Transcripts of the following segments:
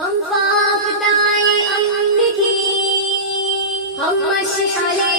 ہم فافتائے امن کی، ہم مشعلے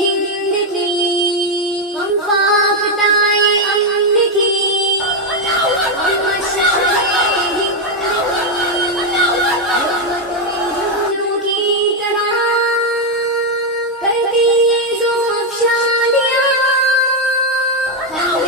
ہند کی، ہم فافتائے امن کی، ہم مشعلے ہند کی، جھنڈوں کی طرح کرتی ہے زو افشانیاں، ہم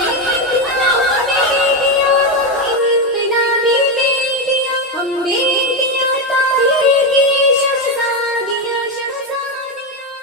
بیٹیاں انقلابی بیٹیاں، ہم بیٹیاں طاہر کی شہزادیاں، شہزادیاں،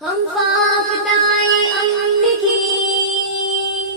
ہم فافتائے امن کی،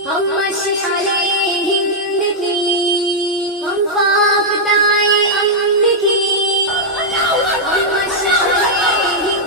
ہم مشعلے ہند کی، ہم فافتائے امن کی، ہم مشعلے ہند کی،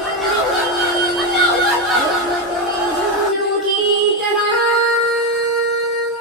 جھنڈوں کی طرح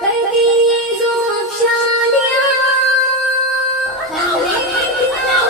کرتی ہے زو افشانیاں، ہم بیٹیاں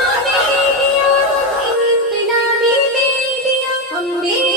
انقلابی بیٹیاں، ہم بیٹیاں